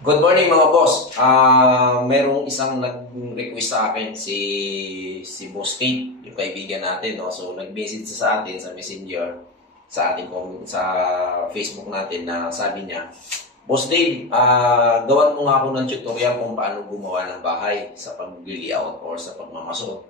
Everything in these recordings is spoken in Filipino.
Good morning mga boss. Merong isang nag-request sa akin si Boss Kate, yung kaibigan natin, no? So nag-message siya sa atin sa Messenger, sa ating sa Facebook natin na sabi niya, Boss Dave, gawan mo nga ako ng tutorial kung paano gumawa ng bahay sa pag-layout or sa pagmamaso.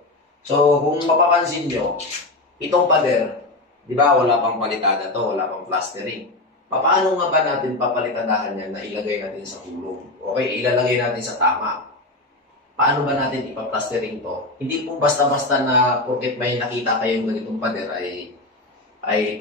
So kung mapapansin nyo, itong pader, di ba wala pang palitada to, wala pang plastering. Paano nga ba natin papalitadahan yan na ilagay natin sa hulog? Okay, ilalagay natin sa tama. Paano ba natin ipaplastering to? Hindi po basta-basta na porket may nakita kayong ganitong pader ay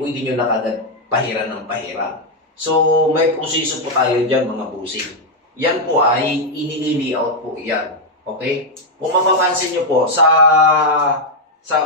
pwede nyo na kagad pahiran ng pahiran. So, may proseso po tayo dyan mga busing. Yan po ay inili-layout po yan. Okay? Kung mapapansin nyo po, sa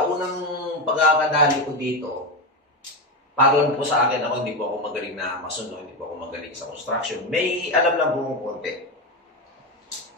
unang pagkakadali ko dito, para lang po sa akin ako, hindi po ako magaling na masuno, hindi po ako magaling sa construction. May alam lang po kung konti.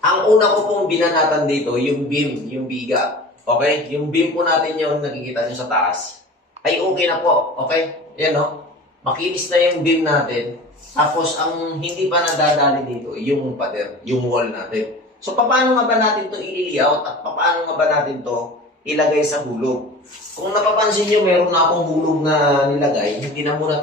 Ang una ko pong binanatan dito, yung beam, yung biga. Okay? Yung beam po natin yung nakikita nyo sa taas. Ay okay na po. Okay? Yan no? Makinis na yung beam natin. Tapos, ang hindi pa nadadali dito, yung pader, yung wall natin. So, paano nga ba natin to i-layout at paano nga ba natin to ilagay sa hulog? Kung napapansin nyo, meron na akong hulog na nilagay. Hindi na muna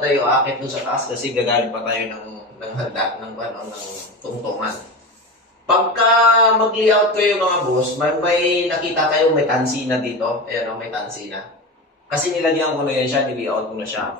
tayo akit doon sa taas kasi gagaling pa tayo ng handa, ng tungtungan. Pagka mag-layout kayo mga boss, may nakita kayo may tansina dito. Ayan o, may tansina. Kasi nilagyan ko na yan siya, nil-layout ko na siya.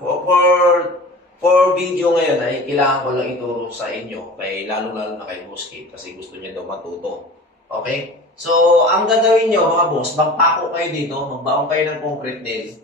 For video ngayon ay kailangan ko lang ituro sa inyo. Lalo-lalo na kay Boss Kate kasi gusto niya daw matuto. Okay? So, ang gagawin nyo mga boss, magpako kayo dito, magbaon kayo ng concrete nail.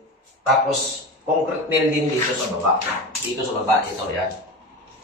Tapos, concrete nail din dito sa baba. Dito sa baba, ito yan.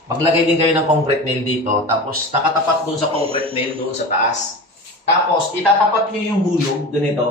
Maglagay din kayo ng concrete nail dito. Tapos, nakatapat dun sa concrete nail dun sa taas. Tapos, itatapat nyo yung hulog dun ito.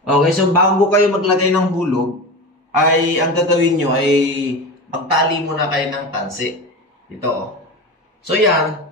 Okay, so bago kayo maglagay ng hulog, ay ang gagawin nyo ay magtali muna kayo ng tansi. Ito. So, yan.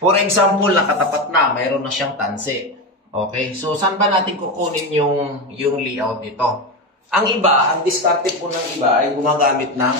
For example, nakatapat na, mayroon na siyang tansi. Okay? So, saan ba natin kukunin yung layout nito? Ang iba, ang diskarte po ng iba ay gumagamit ng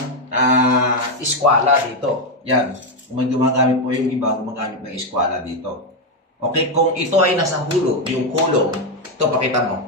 eskwala dito. Yan. Kung gumagamit po yung iba, gumagamit ng eskwala dito. Okay? Kung ito ay nasa hulog, yung kulong, ito pakita mo.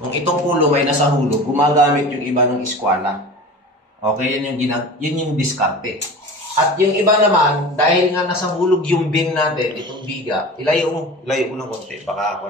Kung itong kulong ay nasa hulog, gumagamit yung iba ng eskwala. Okay? Yan yung diskarte. At yung iba naman, dahil nga nasa hulog yung beam natin, itong biga, ilayo mo ng konti, baka ako.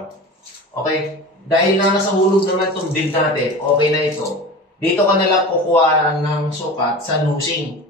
Okay? Dahil nga nasa hulog naman itong beam natin, okay na ito. Dito ka nalang kukuha ng sukat sa nosing.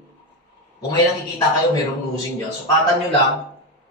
Kung may nakikita kayo, mayroong nosing dyan, sukatan nyo lang,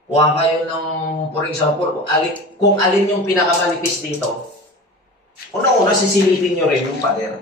kuha kayo ng, for example, kung alin yung pinakamanipis dito, una-una, sisilipin nyo rin yung pader.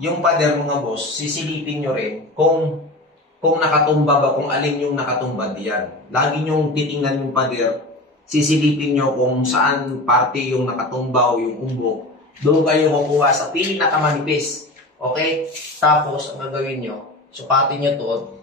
Yung pader mga boss, sisilipin nyo rin kung nakatumba ba, kung alin yung nakatumba diyan. Lagi nyong titingnan yung pader, sisilipin nyo kung saan parte yung nakatumba o yung umbok. Doon kayo kukuha sa pinakamanipis. Okay? Tapos, ang gagawin nyo, sukatin nyo to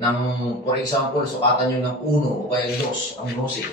ng, for example, sukatan nyo ng 1 o kaya 2 ang nosing.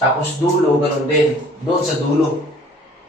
Tapos dulo, ganoon din. Doon sa dulo.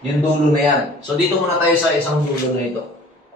Yung dulo na yan. So, dito muna tayo sa isang dulo na ito.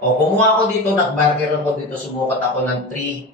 O, kumuha ako dito, nag-marker ako dito, sumukat ako ng 3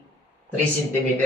cm.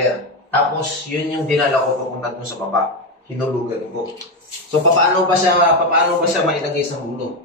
Tapos, yun yung dinala ko papunta dun sa baba. Hinulugan ko. So, paano ba siya mailagay sa hulog?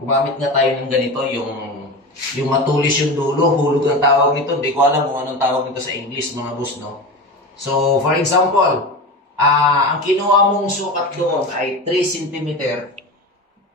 Gumamit nga tayo ng ganito, yung matulis yung dulo, hulog ang tawag nito. Hindi ko alam kung anong tawag nito sa English, mga boss, no? So, for example, ang kinuha mong sukat doon ay 3 cm.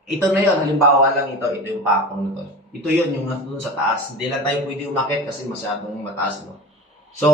Ito na yun, halimbawa lang ito yung pakong nito. Ito yun, yung nandun sa taas. Hindi lang tayo pwede umakit kasi masyadong mataas, no? So,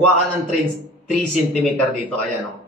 kuha ka ng 3 cm dito. Ayan, no?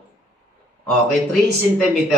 Okay, 3 cm.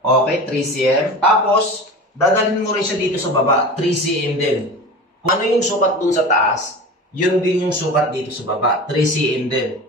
Okay, 3 cm. Tapos, dadalhin mo rin siya dito sa baba. 3 cm din. Ano yung sukat dun sa taas? Yun din yung sukat dito sa baba. 3 cm din.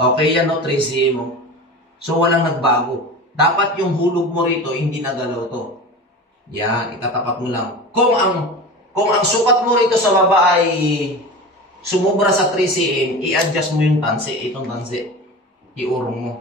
Okay, yan, no? 3 cm. So, walang nagbago. Dapat yung hulog mo rito, hindi nagalaw to. Yan, itatapat mo lang. Kung ang sukat mo rito sa baba ay sumubra sa 3 cm, i-adjust mo yung tansi, itong tansi. Iurong mo.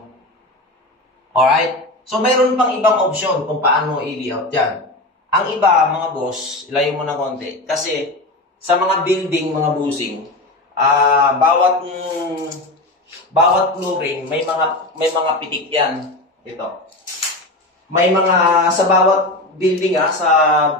Alright? So, mayroon pang ibang option kung paano i-layout yan. Ang iba, mga boss, ilayo mo na konti. Kasi, sa mga building, mga busing, bawat bawat flooring may mga pitik yan. Ito. May mga sa bawat building sa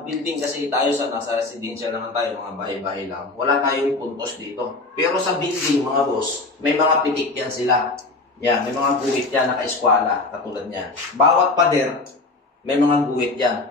building kasi tayo nasa residential naman tayo, mga bahay-bahay lang. Wala tayong puntos dito. Pero sa building, mga boss, may mga pitik yan sila. Yan, may mga guhit yan naka-eskwala, katulad niyan. Bawat pader, may mga guhit yan.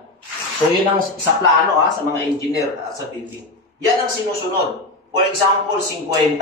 So yun ang sa plano sa mga engineer sa building. Yan ang sinusunod. For example, 50.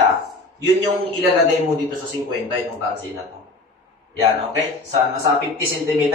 Yun yung ilalagay mo dito sa 50, itong tansi na to. Yan, okay? Nasa 50 cm.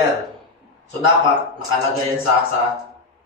So dapat nakalagay yan sa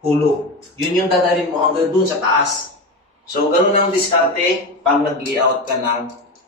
hulog. Yun yung dadalhin mo hanggang dun sa taas. So ganun ang diskarte pag nag-layout ka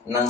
ng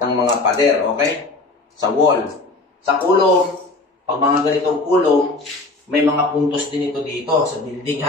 mga pader, okay? Sa wall. Sa kulong, pag mga ganitong kulong, may mga puntos din ito dito sa building,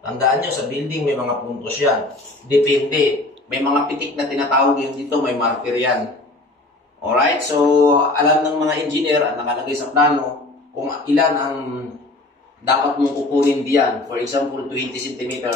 Tandaan nyo, sa building may mga puntos yan. Depende. May mga pitik na tinatawag yun dito, may marker yan. Alright? So, alam ng mga engineer at nakalagay sa plano kung ilan ang dapat mong kukunin diyan. For example, 20 cm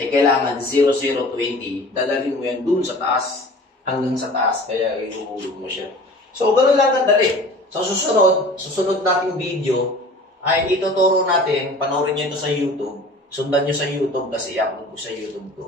ay kailangan 0020. Dadalhin mo yan dun sa taas. Hanggang sa taas. Kaya ihuhulog mo siya. So, ganun lang kadali. So, susunod nating video ay ituturo natin, panoorin nyo ito sa YouTube. Sundan nyo sa YouTube kasi i-upload ko sa YouTube ko.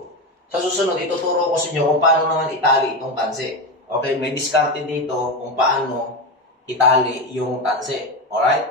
Sa susunod, ituturo ko sa inyo kung paano naman itali itong tanse. Okay, may diskarte dito kung paano itali yung tanse. Alright?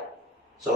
So,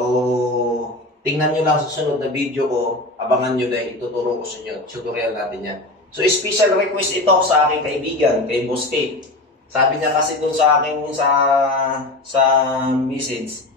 tingnan nyo lang sa susunod na video ko. Abangan nyo dahil ituturo ko sa inyo. Tutorial natin yan. So, special request ito sa aking kaibigan, kay Boss Kate. Sabi niya kasi doon sa aking sa message,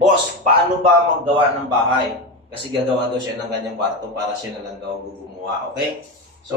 Boss, paano ba maggawa ng bahay? Kasi gagawa daw siya ng kanyang kwarto para siya na lang daw gumawa. Okay? So,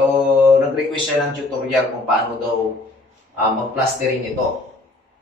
nag-request siya ng tutorial kung paano daw mag-plastering ito.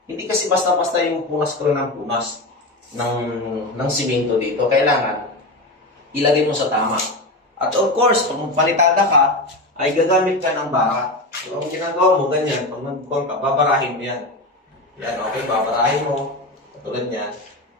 Hindi kasi basta-basta yung punas ko ng punas ng simento dito. Kailangan ilagay mo sa tama. At of course, pag magpalitada ka, ay gagamit ka ng bara. So, ang ginagawa mo, ganyan. Pag nagkuhan ka, babarahin mo yan. Yan, okay? Babarahin mo. Katulad niyan.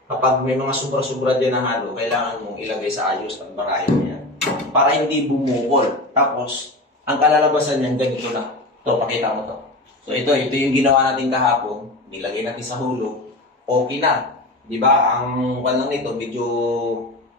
Kapag may mga sobra-sobra dyan na halo, kailangan mong ilagay sa ayos at barahin mo yan. Para hindi bumukol. Tapos, ang kalalabasan niyan, ganito na. Ito, pakita mo to. So, ito yung ginawa natin kahapon. Nilagay natin sa hulog. Okay na. Diba? Ang walang nito, medyo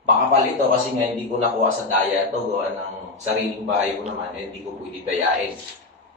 makapal ito kasi nga hindi ko nakuha sa daya ito. Gawa ng sariling bahay ko naman. Hindi ko pwede dayain.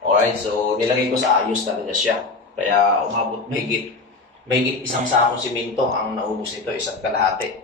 Alright, so nilagay ko sa ayos talaga siya. Kaya umabot mahigit isang sakong simento ang naubos nito, isa't kalahati.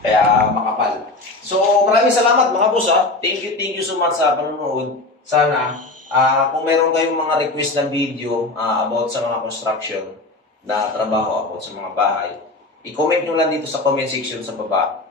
Kaya makapal. So maraming salamat mga boss Thank you so much sa panonood. Sana kung meron kayong mga request na video about sa mga construction na trabaho about sa mga bahay, i-comment nyo lang dito sa comment section sa baba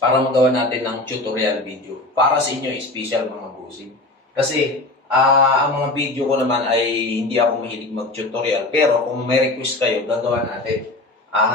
para magawa natin ng tutorial video para sa inyo, special mga bossing. Kasi ang mga video ko naman ay hindi ako mahilig mag-tutorial. Pero kung may request kayo, gagawa natin.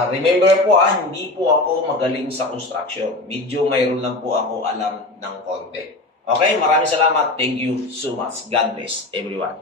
Remember po, hindi po ako magaling sa construction. Medyo mayroon lang po ako alam ng konti. Okay, maraming salamat. Thank you so much. God bless everyone.